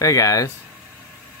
Hey guys,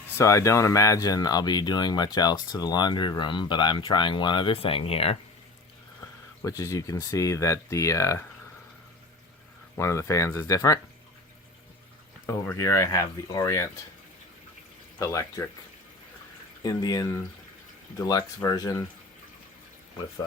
so I don't imagine I'll be doing much else to the laundry room, but I'm trying one other thing here, which is you can see that the one of the fans is different. Over here I have the Orient electric Indian deluxe version with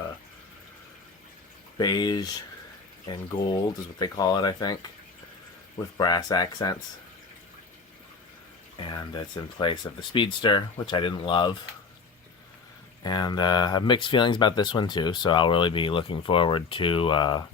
beige and gold is what they call it, I think, with brass accents. And it's in place of the Speedster, which I didn't love. And I have mixed feelings about this one too, so I'll really be looking forward to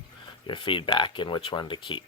your feedback and which one to keep.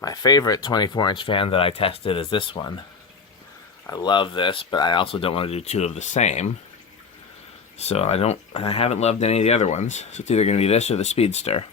My favorite 24-inch fan that I tested is this one. I love this, but I also don't want to do two of the same. So I haven't loved any of the other ones, so it's either going to be this or the Speedster.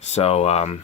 So,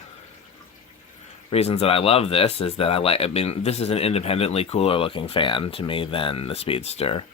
reasons that I love this is that I mean, this is an independently cooler looking fan to me than the Speedster.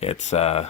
It's, I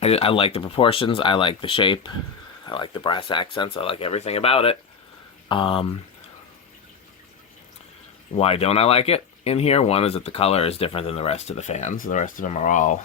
like the proportions, I like the shape, I like the brass accents, I like everything about it. Why don't I like it in here? One is that the color is different than the rest of the fans. The rest of them are all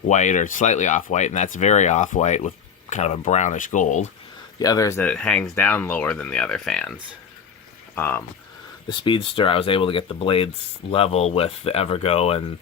white or slightly off-white, and that's very off-white with kind of a brownish gold. The other is that it hangs down lower than the other fans. The Speedster, I was able to get the blades level with the Evergo and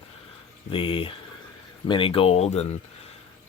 the Mini Gold, and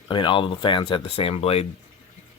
I mean all of the fans had the same blade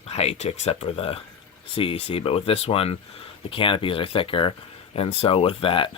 height except for the CEC, but with this one the canopies are thicker, and so with that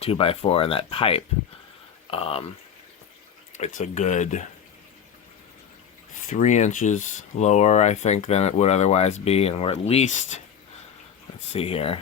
2x4 and that pipe, it's a good 3 inches lower, I think, than it would otherwise be, and we're at least, let's see here,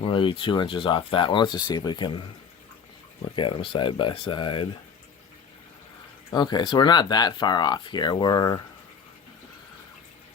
we're maybe 2 inches off that one. Let's just see if we can look at them side by side. Okay, so we're not that far off here. We're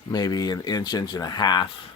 maybe an inch, inch and a half,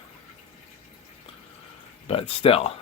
but still,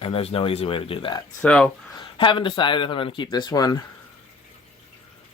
and there's no easy way to do that. So, haven't decided if I'm going to keep this one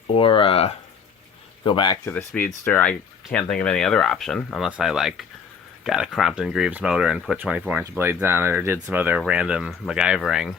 or go back to the Speedster. I can't think of any other option unless I got a Crompton Greaves motor and put 24-inch blades on it, or did some other random MacGyvering,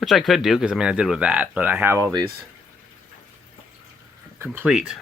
which I could do because I mean I did with that. But I have all these complete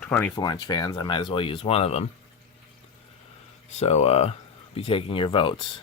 24-inch fans. I might as well use one of them. So be taking your votes.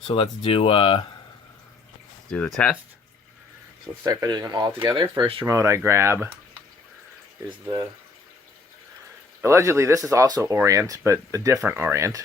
So let's do the test. So let's start by doing them all together. First remote I grab is the... Allegedly, this is also Orient, but a different Orient.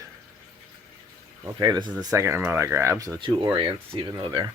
Okay, this is the second remote I grabbed. So the two Orients, even though they're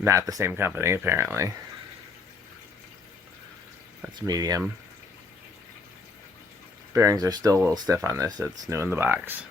not the same company, apparently. That's medium. Bearings are still a little stiff on this. It's new in the box.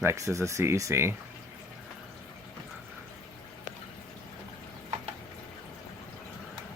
Next is the CEC.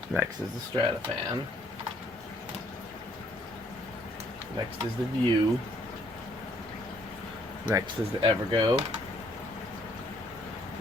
Next is the Strato-Fan. Next is the View. Next is the Evergo.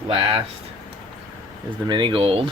Last is the Mini Gold.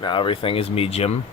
Now everything is medium.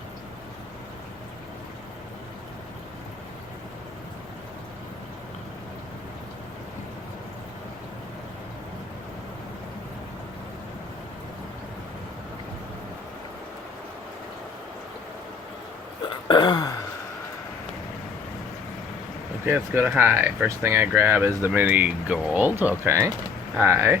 Okay, let's go to high. First thing I grab is the Mini Gold. Okay, high.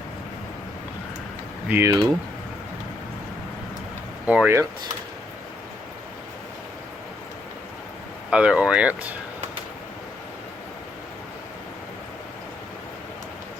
View. Orient. Other Orient.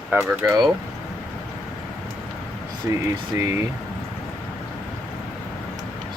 Evergo. CEC.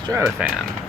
Strato-Fan.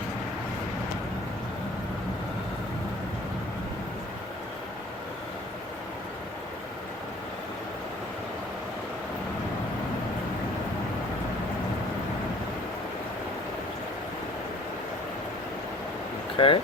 Okay.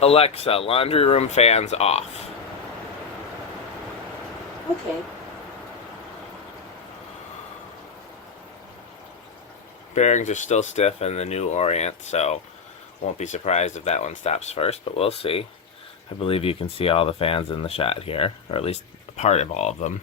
Alexa, laundry room fans off. Okay. Bearings are still stiff in the new Orient, so won't be surprised if that one stops first, but we'll see. I believe you can see all the fans in the shot here, or at least part of all of them.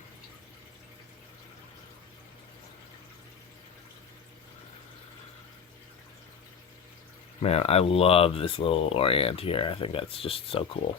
Man, I love this little Orient here. I think that's just so cool.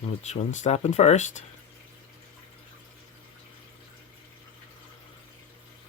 Which one's stopping first?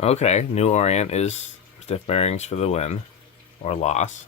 Okay, new Orient is stiff bearings for the win, or loss.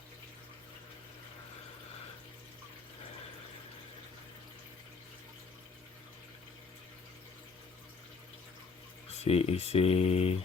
CEC,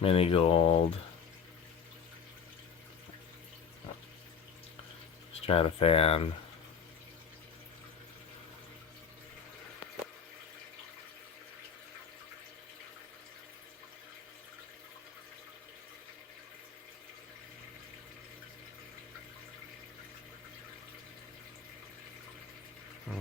mini gold, Strato-Fan.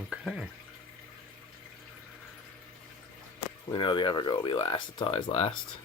Okay. We know the Evergo will be last. It's always last.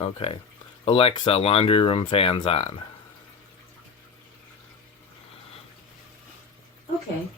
Okay. Alexa, laundry room fans on. Okay.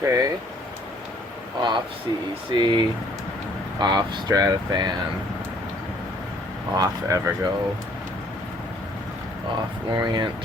Okay. Off CEC. Off Strato-Fan. Off Evergo. Off Orient.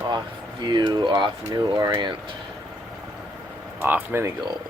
Off View. Off New Orient. Off Mini Gold.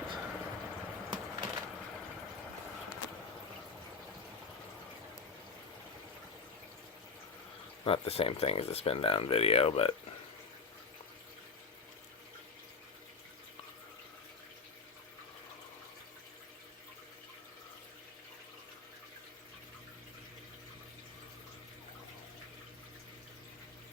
Not the same thing as the spin down video, but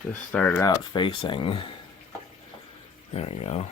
just started out facing. There we go.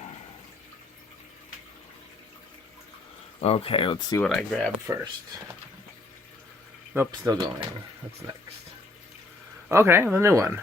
Okay, let's see what I grabbed first. Nope, still going. What's next? Okay, the new one.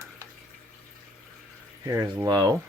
Here's low.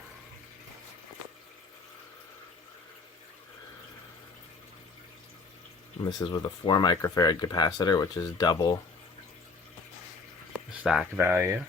And this is with a 4 microfarad capacitor, which is double the stock value.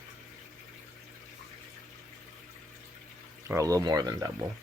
Or a little more than double.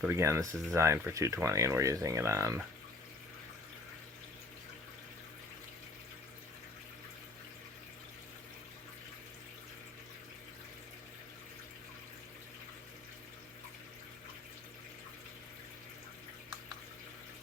But again, this is designed for 220 and we're using it on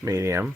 medium.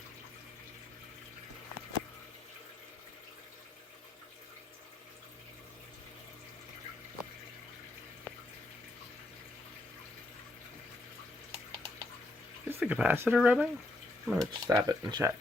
Is the capacitor rubbing? I'm going to stop it and check.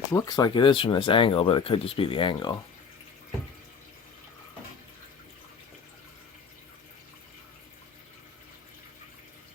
It looks like it is from this angle, but it could just be the angle.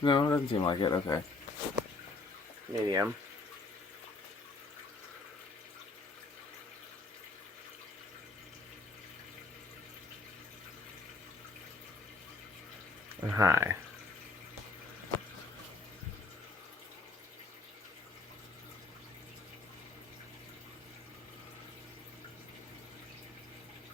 No, it doesn't seem like it. Okay. Medium. And high.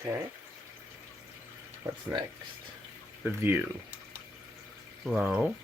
Okay. What's next? The view. Low.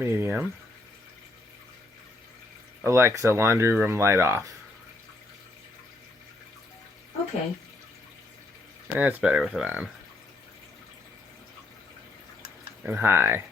Medium. Alexa, laundry room light off. Okay. That's better with it on. And high.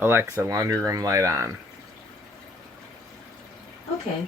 Alexa, laundry room light on. Okay.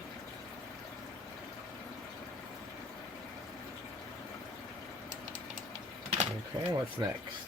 Okay, what's next?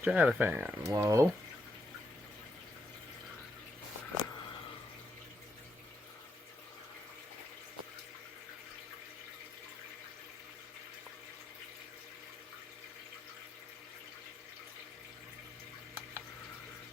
Strato-Fan, low.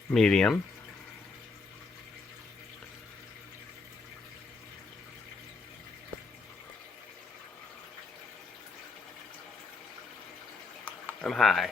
Medium. And high.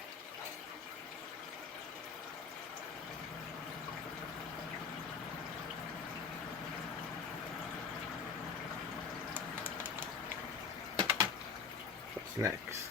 What's next?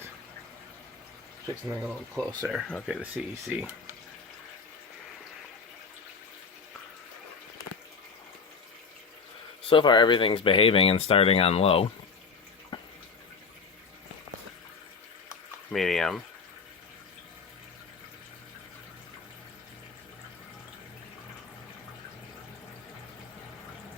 Check something a little closer. Okay, the CEC. So far, everything's behaving and starting on low. Medium.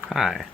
High.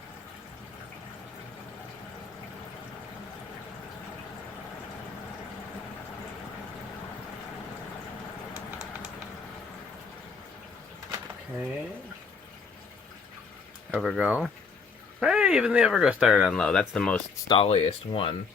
Okay. Evergo. Hey, even the Evergo started on low. That's the most stalliest one.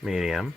Medium.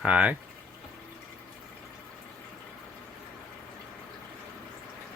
High.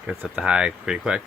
Gets up to high pretty quick.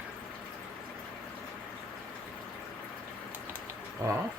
Oh.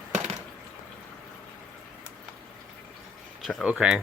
Okay.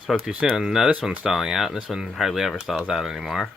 Spoke too soon. No, this one's stalling out, and this one hardly ever stalls out anymore.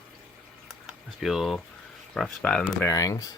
Must be a little rough spot in the bearings.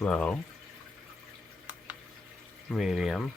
Low. Medium.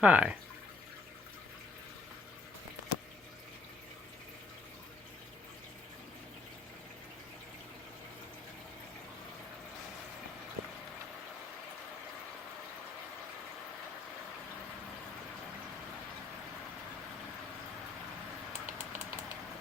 High.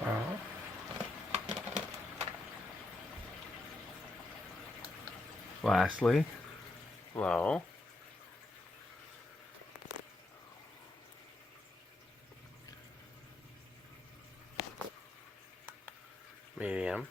Oh. Lastly, low. Medium.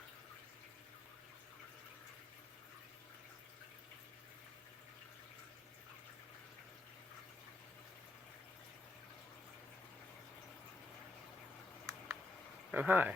And high.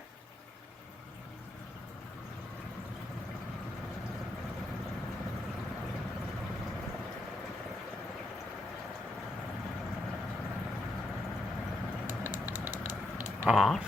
Off.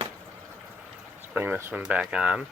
Let's bring this one back on.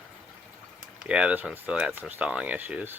Yeah, this one's still got some stalling issues.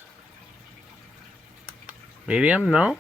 Medium? No?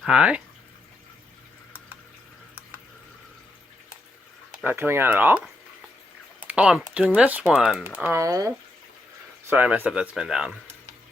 High? Not coming out at all? Oh, I'm doing this one. Oh. Sorry, I messed up that spin down.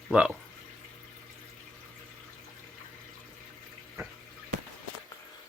Low.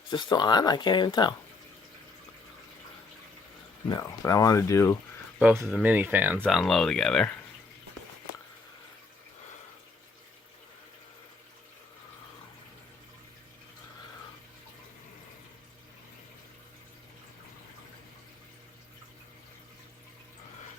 Is this still on? I can't even tell. No, but I want to do both of the mini fans on low together.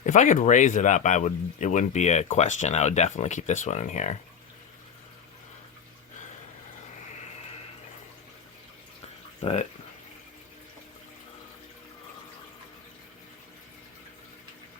If I could raise it up, it wouldn't be a question. I would definitely keep this one in here. But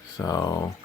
so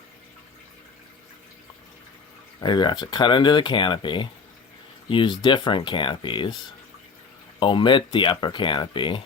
I either have to cut into the canopy, use different canopies, omit the upper canopy.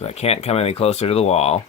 I can't come any closer to the wall.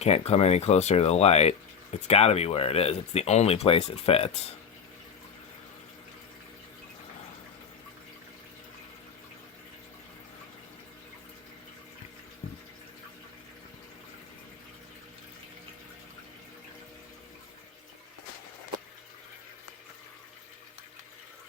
Can't come any closer to the light. It's got to be where it is. It's the only place it fits.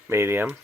Medium.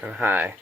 And high.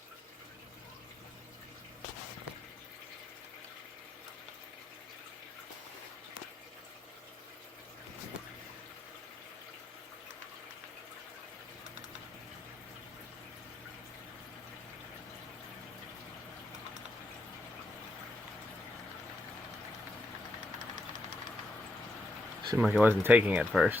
Seemed like it wasn't taking it first.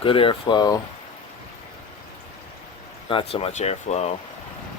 Good airflow. Not so much airflow.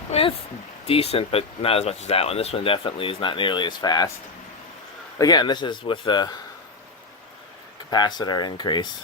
I mean, it's decent, but not as much as that one. This one definitely is not nearly as fast. Again, this is with the capacitor increase.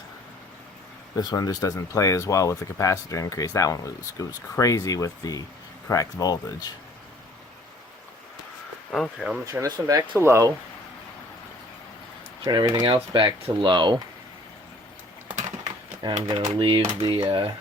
This one just doesn't play as well with the capacitor increase. That one was crazy with the correct voltage. Okay, I'm going to turn this one back to low. Turn everything else back to low. And I'm going to leave the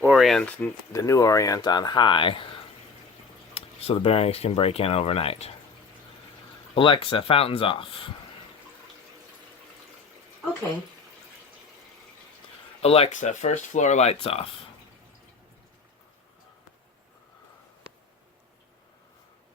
Orient, the new Orient on high, so the bearings can break in overnight. Alexa, fountains off. Okay. Alexa, first floor lights off.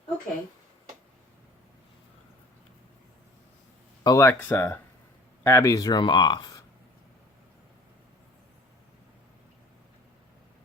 Okay. Alexa, Abby's room off.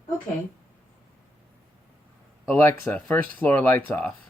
Okay. Alexa, first floor lights off.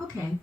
Okay.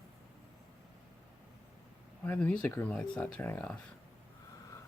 Why are the music room lights not turning off?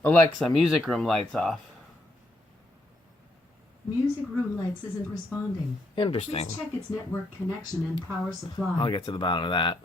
Alexa, music room lights off. Music room lights isn't responding. Interesting. Please check its network connection and power supply. I'll get to the bottom of that.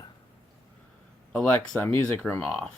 Alexa, music room off.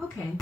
Okay.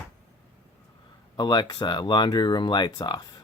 Alexa, laundry room lights off.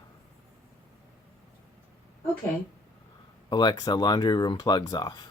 Okay. Alexa, laundry room plugs off.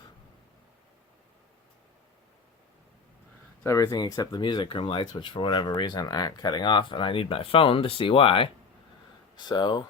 It's everything except the music room lights, which for whatever reason aren't cutting off, and I need my phone to see why. So,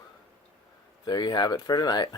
there you have it for tonight.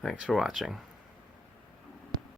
Thanks for watching.